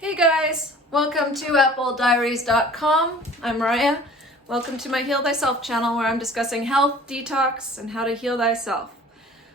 Hey guys, welcome to AppleDiaries.com. I'm Mariah. Welcome to my Heal Thyself channel where I'm discussing health, detox, and how to heal thyself.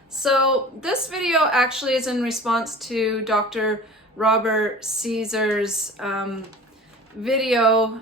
So this video actually is in response to Dr. Robert Cassar's video.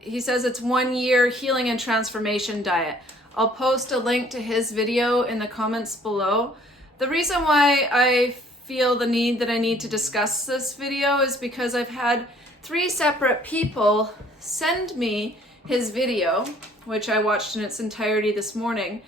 He says it's 1 year healing and transformation diet. I'll post a link to his video in the comments below. The reason why I feel the need that I need to discuss this video is because I've had 3 separate people send me his video, which I watched in its entirety this morning,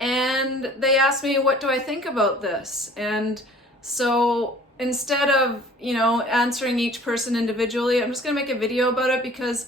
and they asked me, what do I think about this? And so instead of, answering each person individually, I'm just gonna make a video about it because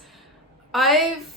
I've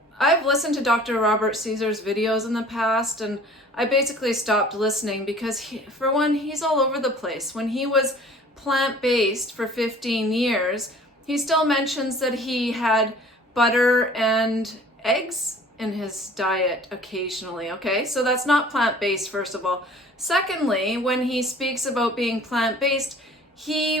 listened to Dr. Robert Cassar's videos in the past, and I basically stopped listening because for one, he's all over the place. When he was plant-based for 15 years, he still mentions that he had butter and eggs in his diet occasionally, okay? So that's not plant-based, first of all. Secondly, when he speaks about being plant-based, he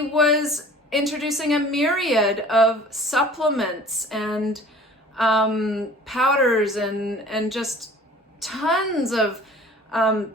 was introducing a myriad of supplements and powders and just tons of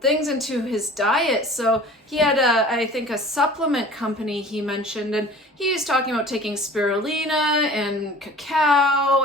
things into his diet. So he had I think a supplement company he mentioned, and he was talking about taking spirulina and cacao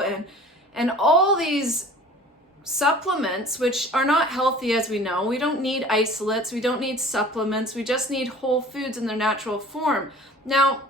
and all these supplements, which are not healthy, as we know. We don't need isolates, we don't need supplements, we just need whole foods in their natural form. Now,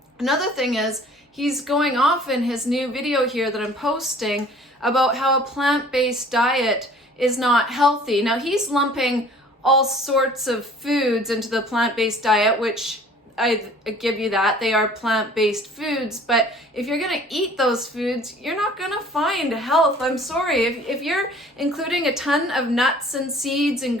another thing is, he's going off in his new video here that I'm posting about how a plant-based diet is not healthy. Now, he's lumping all sorts of foods into the plant-based diet, which I give you that. They are plant-based foods, but if you're gonna eat those foods, you're not gonna find health. I'm sorry. If you're including a ton of nuts and seeds and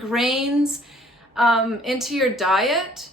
grains into your diet,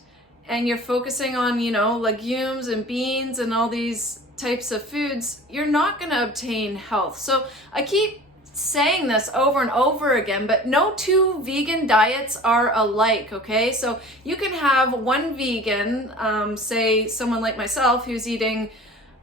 and you're focusing on, legumes and beans and all these types of foods, you're not going to obtain health. So I keep saying this over and over again, but no 2 vegan diets are alike, okay? So you can have one vegan, say someone like myself who's eating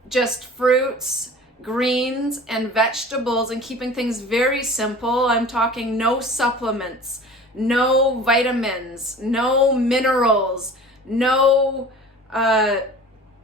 just fruits, greens, and vegetables and keeping things very simple. I'm talking no supplements, no vitamins, no minerals, no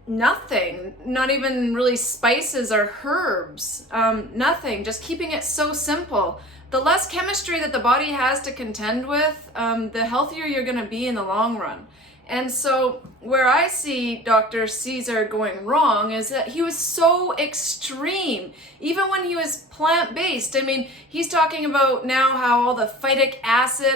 nothing, not even really spices or herbs, nothing, just keeping it so simple. The less chemistry that the body has to contend with, the healthier you're going to be in the long run. And so where I see Dr. Cassar going wrong is that he was so extreme, even when he was plant-based. I mean, he's talking about now how all the phytic acid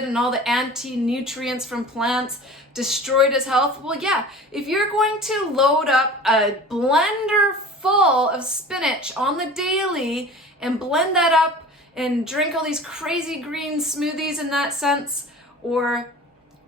and all the anti-nutrients from plants destroyed his health. Well, yeah, if you're going to load up a blender full of spinach on the daily and blend that up and drink all these crazy green smoothies in that sense, or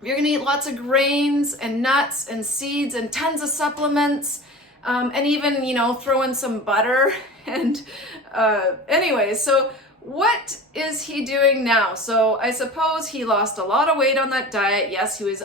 you're gonna eat lots of grains and nuts and seeds and tons of supplements, and even, throw in some butter. And anyways, so what is he doing now? So I suppose he lost a lot of weight on that diet. Yes, he was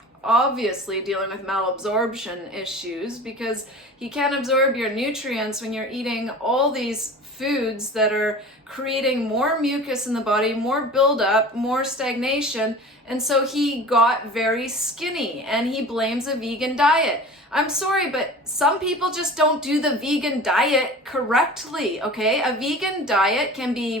obviously dealing with malabsorption issues because he can't absorb your nutrients when you're eating all these foods that are creating more mucus in the body, more buildup, more stagnation. And so he got very skinny and he blames a vegan diet. I'm sorry, but some people just don't do the vegan diet correctly, okay? A vegan diet can be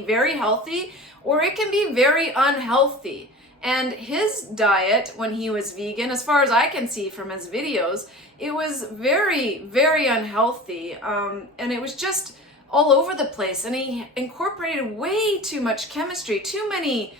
very healthy or it can be very unhealthy. And his diet, when he was vegan, as far as I can see from his videos, it was very, very unhealthy. And it was just all over the place. And he incorporated way too much chemistry, too many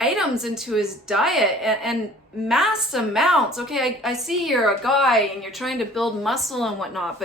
items into his diet, and mass amounts. Okay, I see you're a guy and you're trying to build muscle and whatnot,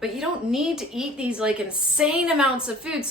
but you don't need to eat these like insane amounts of food.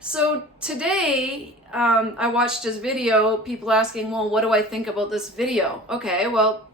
So today, I watched his video, people asking, well, what do I think about this video? Okay, well,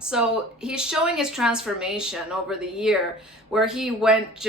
so he's showing his transformation over the year where he went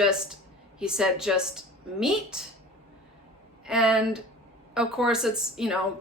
he said just meat, and of course it's,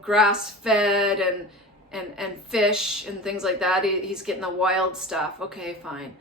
grass-fed and fish and things like that. He's getting the wild stuff. Okay, fine.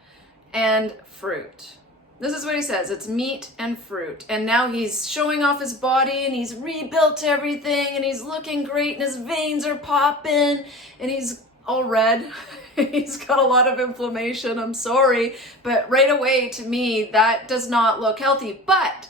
and fruit. This is what he says. It's meat and fruit. And now he's showing off his body and he's rebuilt everything and he's looking great and his veins are popping and he's all red. He's got a lot of inflammation. I'm sorry. But right away, to me, that does not look healthy. But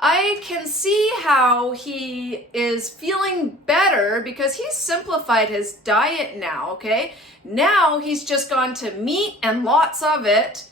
I can see how he is feeling better because he's simplified his diet now, okay? Now he's just gone to meat and lots of it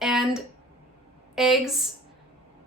and eggs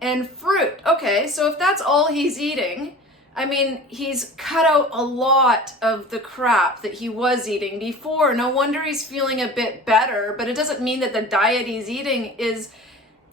and fruit. Okay, so if that's all he's eating, I mean, he's cut out a lot of the crap that he was eating before. No wonder he's feeling a bit better, but it doesn't mean that the diet he's eating is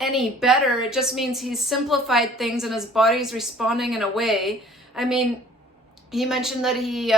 any better. It just means he's simplified things and his body's responding in a way. I mean, he mentioned that he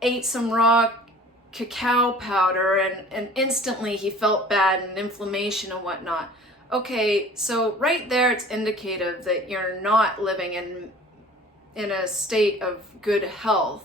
ate some raw cacao powder and instantly he felt bad and inflammation and whatnot. Okay, so right there it's indicative that you're not living in a state of good health.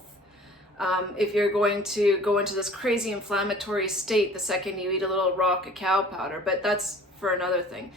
If you're going to go into this crazy inflammatory state the second you eat a little raw cacao powder, but that's for another thing.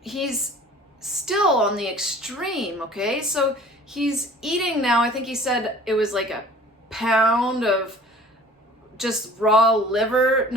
He's still on the extreme, okay? So he's eating now, I think he said it was like a pound of just raw liver,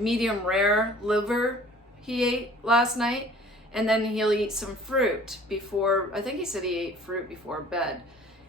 medium rare liver he ate last night. And then he'll eat some fruit before, I think he said he ate fruit before bed.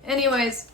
Anyways,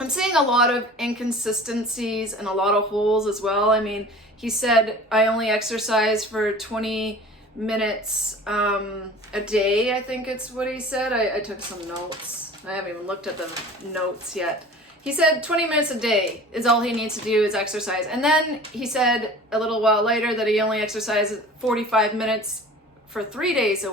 I'm seeing a lot of inconsistencies and a lot of holes as well. I mean, he said, I only exercise for 20 minutes a day, I think it's what he said. I took some notes. I haven't even looked at the notes yet. He said 20 minutes a day is all he needs to do is exercise. And then he said a little while later that he only exercises 45 minutes for 3 days a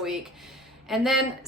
week. And then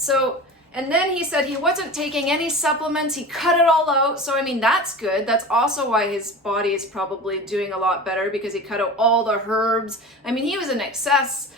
he said he wasn't taking any supplements. He cut it all out. So, I mean, that's good. That's also why his body is probably doing a lot better because he cut out all the herbs. I mean, he was in excess.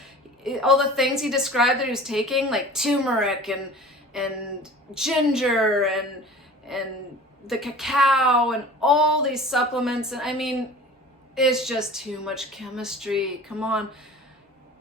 All the things he described that he was taking, like turmeric and ginger and the cacao and all these supplements. And I mean, it's just too much chemistry. Come on.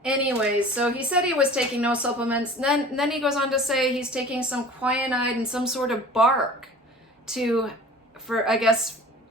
Anyways, so he said he was taking no supplements. Then he goes on to say he's taking some quinine and some sort of bark to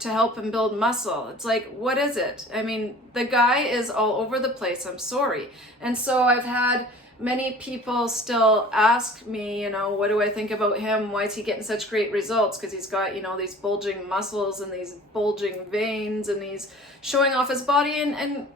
help him build muscle. It's like, what is it? I mean, the guy is all over the place. I'm sorry. And so I've had many people still ask me, what do I think about him? Why is he getting such great results? Because he's got, these bulging muscles and these bulging veins and he's showing off his body and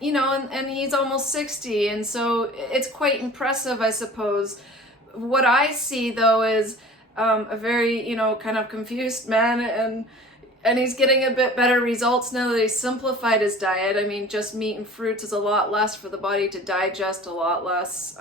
he's almost 60. And so it's quite impressive, I suppose. What I see, though, is a very, kind of confused man and he's getting a bit better results now that he's simplified his diet. I mean, just meat and fruits is a lot less for the body to digest, a lot less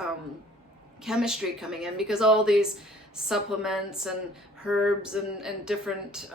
chemistry coming in because all these supplements and herbs and different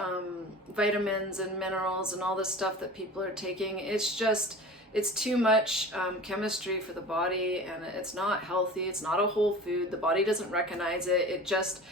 vitamins and minerals and all this stuff that people are taking, it's too much chemistry for the body and it's not healthy. It's not a whole food. The body doesn't recognize it. It just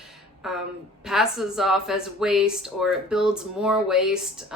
passes off as waste or it builds more waste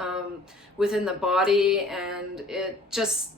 within the body and it just,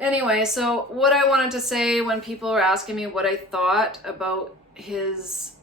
Anyway, so what I wanted to say when people were asking me what I thought about his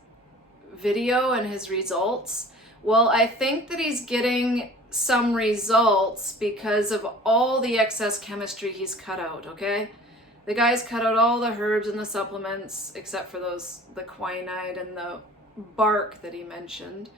video and his results, well, I think that he's getting some results because of all the excess chemistry he's cut out, okay? The guy's cut out all the herbs and the supplements, except for the quinine and the bark that he mentioned.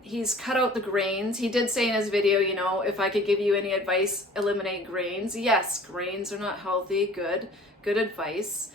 He's cut out the grains. He did say in his video, if I could give you any advice, eliminate grains. Yes, grains are not healthy. Good advice.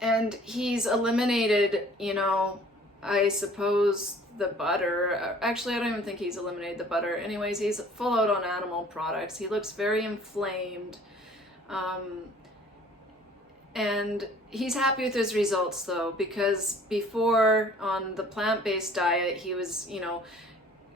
And he's eliminated, I suppose, the butter. Actually, I don't even think he's eliminated the butter. Anyways, he's full out on animal products. He looks very inflamed. And he's happy with his results though, because before on the plant-based diet, he was,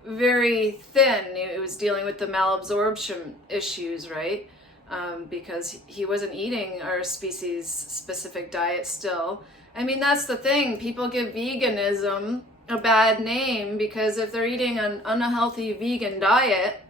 very thin. He was dealing with the malabsorption issues, right? Because he wasn't eating our species specific diet still. I mean, that's the thing. People give veganism a bad name, because if they're eating an unhealthy vegan diet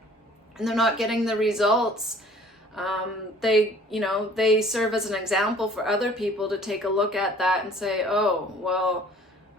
and they're not getting the results, they serve as an example for other people to take a look at that and say, oh, well,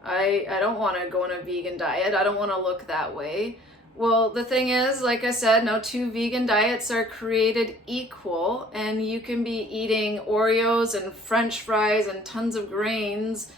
I don't want to go on a vegan diet. I don't want to look that way. Well, the thing is, like I said, no two vegan diets are created equal, and you can be eating Oreos and French fries and tons of grains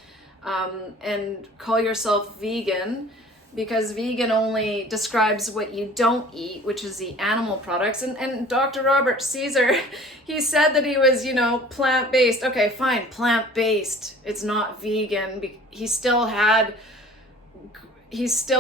and call yourself vegan, because vegan only describes what you don't eat, which is the animal products. And Dr. Robert Cassar, he said that he was, plant-based. Okay, fine, plant-based. It's not vegan. He still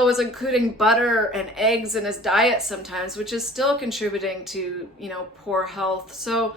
was including butter and eggs in his diet sometimes, which is still contributing to, poor health. So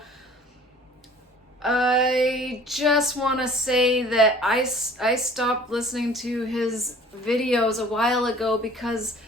I just want to say that I stopped listening to his videos a while ago because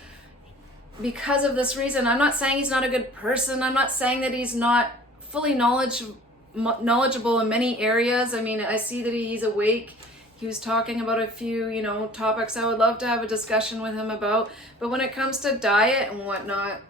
of this reason. I'm not saying he's not a good person. I'm not saying that he's not fully knowledgeable in many areas. I mean, I see that he's awake. He was talking about a few, topics I would love to have a discussion with him about. But when it comes to diet and whatnot,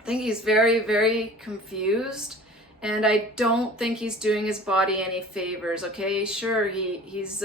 I think he's very, very confused. And I don't think he's doing his body any favors, okay? Sure, he's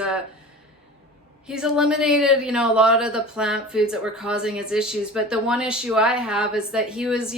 eliminated, a lot of the plant foods that were causing his issues. But the one issue I have is that he was,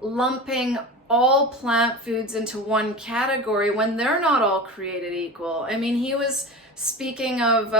lumping all plant foods into one category when they're not all created equal. I mean, he was speaking of,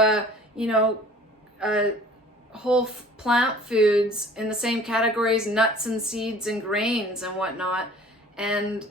whole plant foods in the same categories, nuts and seeds and grains and whatnot. And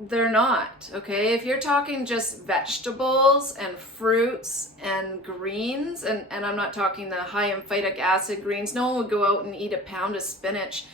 they're not, okay? If you're talking just vegetables and fruits and greens, and I'm not talking the high in phytic acid greens, no one would go out and eat a pound of spinach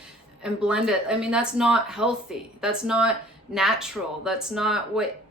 and blend it. I mean, that's not healthy. That's not natural. That's not what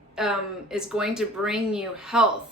is going to bring you health.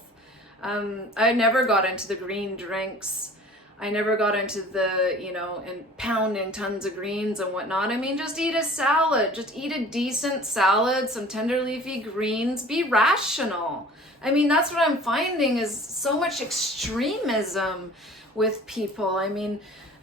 I never got into the green drinks. I never got into the, and pounding tons of greens and whatnot. I mean, just eat a salad. Just eat a decent salad, some tender leafy greens. Be rational. I mean, that's what I'm finding is so much extremism with people. I mean,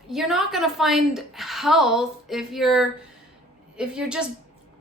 you're not going to find health if you're just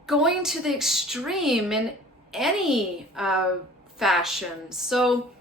going to the extreme in any fashion. So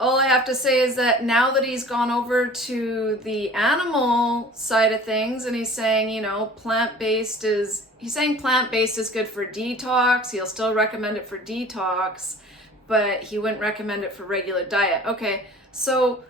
all I have to say is that now that he's gone over to the animal side of things and he's saying, plant-based is good for detox. He'll still recommend it for detox, but he wouldn't recommend it for regular diet. Okay, so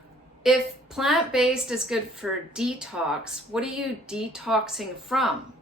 if plant-based is good for detox, what are you detoxing from?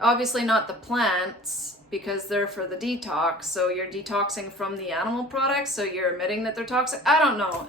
Obviously not the plants, because they're for the detox. So you're detoxing from the animal products, so you're admitting that they're toxic. I don't know.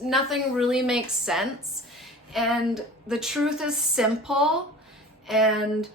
Nothing really makes sense. And the truth is simple. And,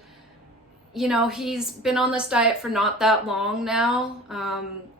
he's been on this diet for not that long now.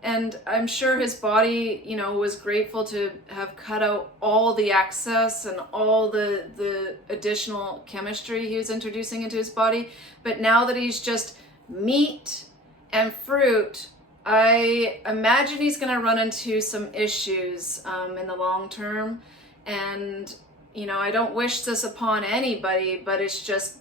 And I'm sure his body, was grateful to have cut out all the excess and all the additional chemistry he was introducing into his body. But now that he's just meat and fruit, I imagine he's going to run into some issues in the long term. And, I don't wish this upon anybody, but it's just,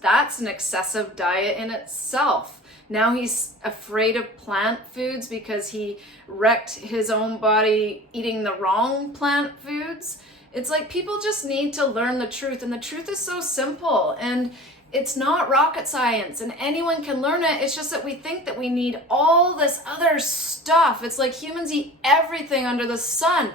that's an excessive diet in itself. Now he's afraid of plant foods because he wrecked his own body eating the wrong plant foods. It's like people just need to learn the truth, and the truth is so simple. And it's not rocket science, and anyone can learn it. It's just that we think that we need all this other stuff. It's like humans eat everything under the sun.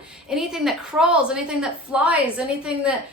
Anything that crawls, anything that flies, anything that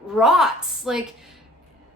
rots. Like,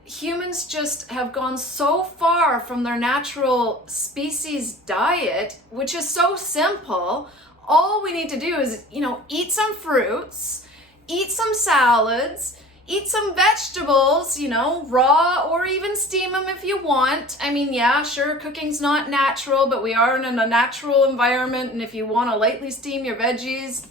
humans just have gone so far from their natural species diet, which is so simple. All we need to do is, eat some fruits, eat some salads, eat some vegetables, raw, or even steam them if you want. I mean, yeah, sure, cooking's not natural, but we are in a natural environment. And if you want to lightly steam your veggies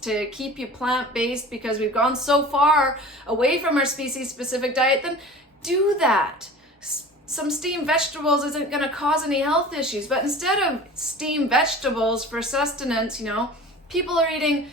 to keep you plant-based because we've gone so far away from our species-specific diet, then do that. Some steamed vegetables isn't going to cause any health issues. But instead of steamed vegetables for sustenance, people are eating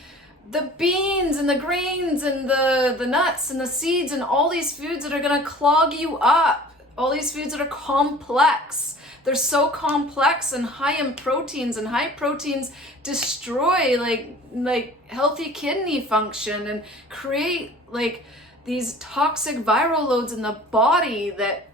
the beans and the grains and the nuts and the seeds and all these foods that are going to clog you up. All these foods that are complex. They're so complex and high in proteins, and high proteins destroy like healthy kidney function and create like these toxic viral loads in the body that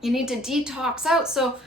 you need to detox out. So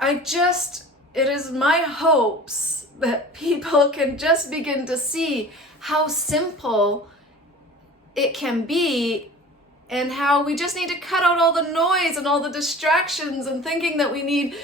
it is my hopes that people can just begin to see how simple it can be, and how we just need to cut out all the noise and all the distractions and thinking that we need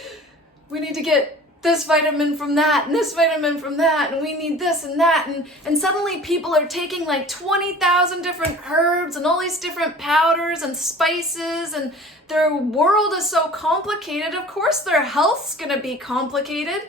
to get this vitamin from that and this vitamin from that, and we need this and that, and suddenly people are taking like 20,000 different herbs and all these different powders and spices, and their world is so complicated. Of course their health's gonna be complicated.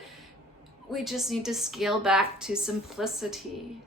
We just need to scale back to simplicity.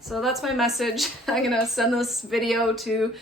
So that's my message. I'm gonna send this video to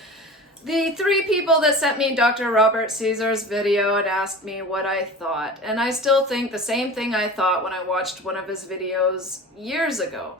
the 3 people that sent me Dr. Robert Cassar's video and asked me what I thought. And I still think the same thing I thought when I watched one of his videos years ago.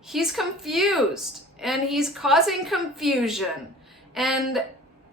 He's confused and he's causing confusion. And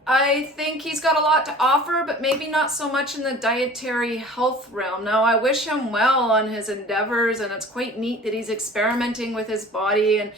I think he's got a lot to offer, but maybe not so much in the dietary health realm. Now, I wish him well on his endeavors, and it's quite neat that he's experimenting with his body, and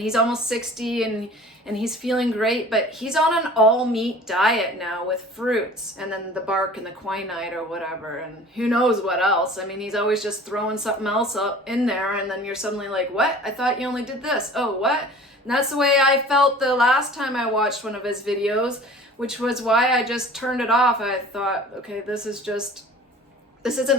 he's almost 60 and he's feeling great, but he's on an all meat diet now with fruits and then the bark and the quinine or whatever, and who knows what else. I mean, he's always just throwing something else up in there, and then you're suddenly like, what? I thought you only did this. Oh, what? And that's the way I felt the last time I watched one of his videos, which was why I just turned it off. I thought, okay, this isn't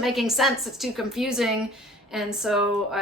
making sense. It's too confusing. And so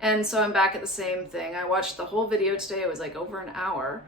and so I'm back at the same thing. I watched the whole video today. It was like over an hour.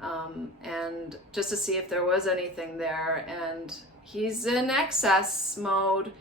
And just to see if there was anything there. And he's in excess mode.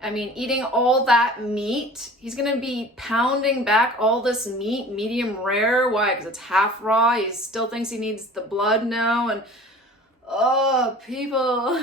I mean, eating all that meat, he's going to be pounding back all this meat, medium rare. Why? Because it's half raw. He still thinks he needs the blood now. And, people.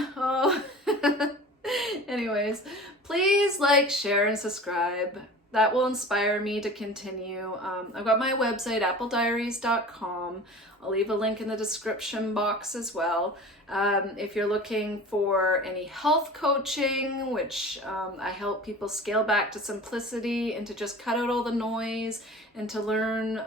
Anyways, please like, share, and subscribe. That will inspire me to continue. I've got my website, applediaries.com. I'll leave a link in the description box as well. If you're looking for any health coaching, which I help people scale back to simplicity and to just cut out all the noise and to learn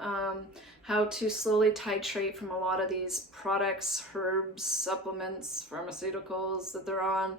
how to slowly titrate from a lot of these products, herbs, supplements, pharmaceuticals that they're on.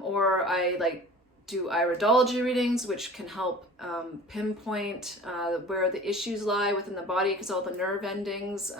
Or I do Iridology readings, which can help pinpoint where the issues lie within the body, because all the nerve endings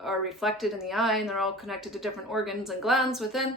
are reflected in the eye, and they're all connected to different organs and glands within,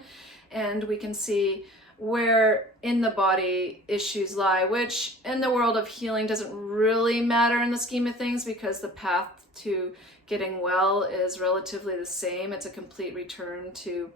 and we can see where in the body issues lie, which in the world of healing doesn't really matter in the scheme of things, because the path to getting well is relatively the same. It's a complete return to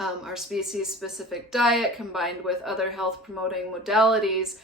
our species-specific diet combined with other health-promoting modalities,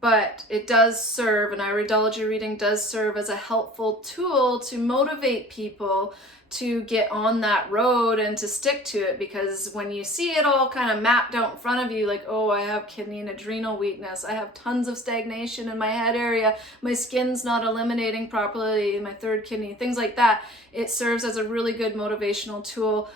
but it does serve, an iridology reading does serve as a helpful tool to motivate people to get on that road and to stick to it, because when you see it all kind of mapped out in front of you, like, oh, I have kidney and adrenal weakness, I have tons of stagnation in my head area, my skin's not eliminating properly, my third kidney, things like that, it serves as a really good motivational tool.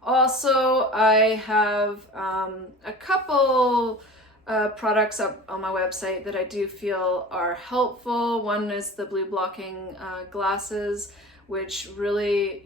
Also, I have a couple products up on my website that I do feel are helpful. One is the blue blocking glasses, which really,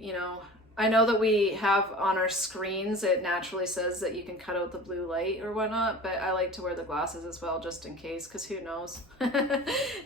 I know that we have on our screens, it naturally says that you can cut out the blue light or whatnot, but I like to wear the glasses as well, just in case, because who knows.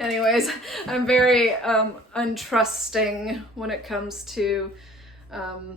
Anyways, I'm very untrusting when it comes to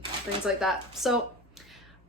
things like that. So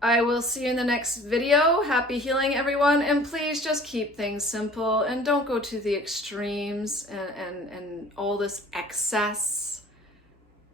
I will see you in the next video. Happy healing, everyone. And please just keep things simple and don't go to the extremes and all this excess.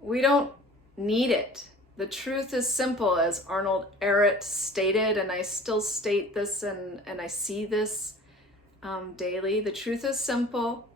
We don't need it. The truth is simple, as Arnold Ehret stated, and I still state this and I see this daily. The truth is simple,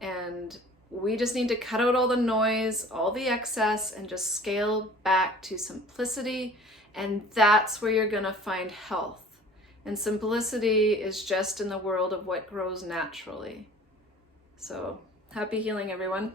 and we just need to cut out all the noise, all the excess, and just scale back to simplicity. And that's where you're gonna find health. And simplicity is just in the world of what grows naturally. So happy healing, everyone.